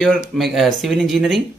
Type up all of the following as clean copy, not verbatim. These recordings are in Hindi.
your civil engineering?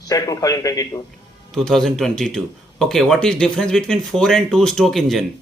Sir, 2022. 2022. Okay, what is difference between 4 and 2 stroke engine?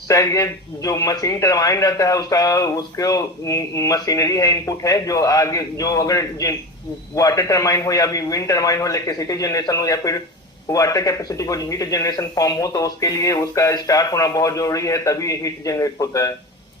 Sir ये जो मशीन टरबाइन रहता है उसका उसको मशीनरी है, इनपुट है जो आगे जो अगर वाटर टरबाइन हो या भी विंड टरबाइन हो, इलेक्ट्रिसिटी जनरेशन हो या फिर वाटर कैपेसिटी को हीट जनरेशन फॉर्म हो, तो उसके लिए उसका स्टार्ट होना बहुत जरूरी है, तभी हीट जनरेट होता है।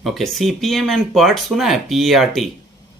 ओके, सीपीएम एंड पार्ट सुना है? PERT?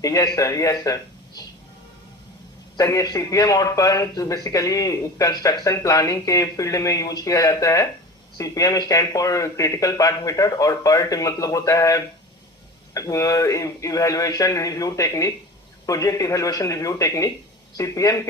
Yes sir, yes sir. Sir ये सीपीएम और पार्ट बेसिकली कंस्ट्रक्शन प्लानिंग के फील्ड में यूज किया जाता है। CPM stand for critical part method और पार्ट मतलब होता है evaluation review technique, project evaluation review technique. CPM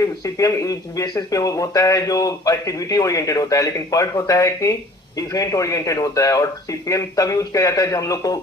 basis पे होता है जो एक्टिविटी ओरिएंटेड होता है, लेकिन पार्ट होता है कि इवेंट ओरिएंटेड होता है। और सीपीएम तब यूज किया जाता है जब हम लोग को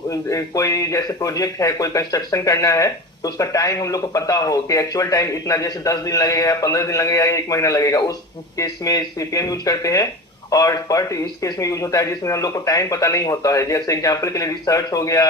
कोई जैसे प्रोजेक्ट है, कोई कंस्ट्रक्शन करना है, तो उसका टाइम हम लोग को पता हो कि एक्चुअल टाइम इतना, जैसे 10 दिन लगेगा, 15 दिन लगेगा, 1 महीना लगेगा, उस केस में सीपीएम यूज करते हैं। और पर्ट इस केस में यूज होता है जिसमें हम लोग को टाइम पता नहीं होता है। जैसे एग्जांपल के लिए रिसर्च हो गया,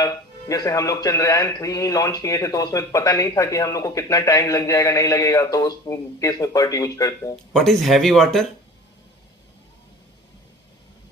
जैसे हम लोग चंद्रयान 3 लॉन्च किए थे, तो उसमें पता नहीं था कि हम लोग को कितना टाइम लग जाएगा, नहीं लगेगा, तो उस केस में पर्ट यूज करते हैं। What is heavy water?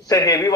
Sir heavy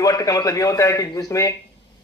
water का मतलब ये होता है कि जिसमें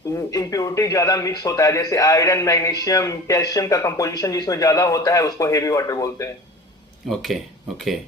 इम्प्योरिटी ज्यादा मिक्स होता है, जैसे आयरन, मैग्नीशियम, कैल्शियम का कंपोजिशन जिसमें ज्यादा होता है, उसको हेवी वाटर बोलते हैं। Okay okay.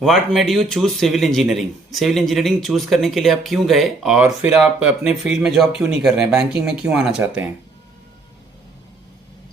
What made you choose civil engineering? Civil engineering choose करने के लिए आप क्यों गए, और फिर आप अपने फील्ड में जॉब क्यों नहीं कर रहे हैं, बैंकिंग में क्यों आना चाहते हैं?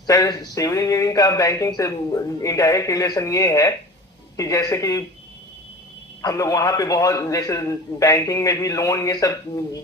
सर सिविल इंजीनियरिंग का बैंकिंग से इनडायरेक्ट रिलेशन ये है कि जैसे कि हम लोग वहां पे बहुत, जैसे बैंकिंग में भी लोन ये सब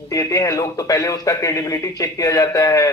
देते हैं लोग, तो पहले उसका क्रेडिबिलिटी चेक किया जाता है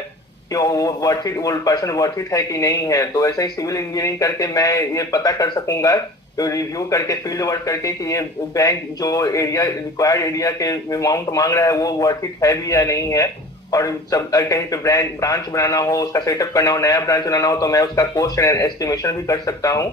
कि वो पर्सन वर्थिट है कि नहीं है। तो ऐसे ही सिविल इंजीनियरिंग करके मैं ये पता कर सकूंगा, तो रिव्यू करके, फील्ड वर्क करके, कि ये बैंक जो एरिया रिक्वायर्ड एरिया के अमाउंट मांग रहा है वो वर्थिट है भी या नहीं है। और सब कहीं पे ब्रांच बनाना हो, उसका सेटअप करना हो, नया ब्रांच बनाना हो, तो मैं उसका कॉस्ट एंड एस्टिमेशन भी कर सकता हूँ।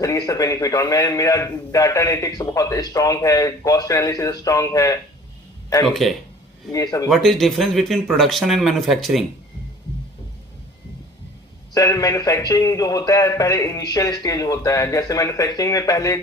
सर ये सब बेनिफिट, और मेरा डाटा एनालिटिक्स बहुत स्ट्रांग है, कॉस्ट एनालिसिस स्ट्रांग है। ओके, ये सब। What is difference between production and manufacturing? Sir manufacturing जो होता है पहले इनिशियल स्टेज होता है। जैसे मैन्युफैक्चरिंग में पहले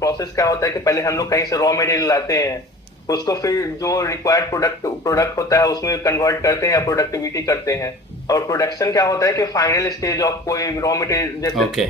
प्रोसेस क्या होता है कि पहले हम लोग कहीं से रॉ मटेरियल लाते हैं, उसको फिर जो रिक्वायर्ड प्रोडक्ट होता है उसमें कन्वर्ट करते हैं या प्रोडक्टिविटी करते हैं। और प्रोडक्शन क्या होता है कि फाइनल स्टेज ऑफ कोई रॉ मटेरियल, जैसे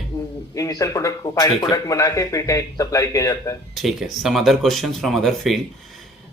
इनिशियल प्रोडक्ट को फाइनल प्रोडक्ट बना के फिर कहीं सप्लाई किया जाता है। ठीक है। Some other questions from other field.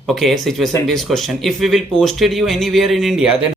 Okay, situation based question. If we will posted you anywhere in India, then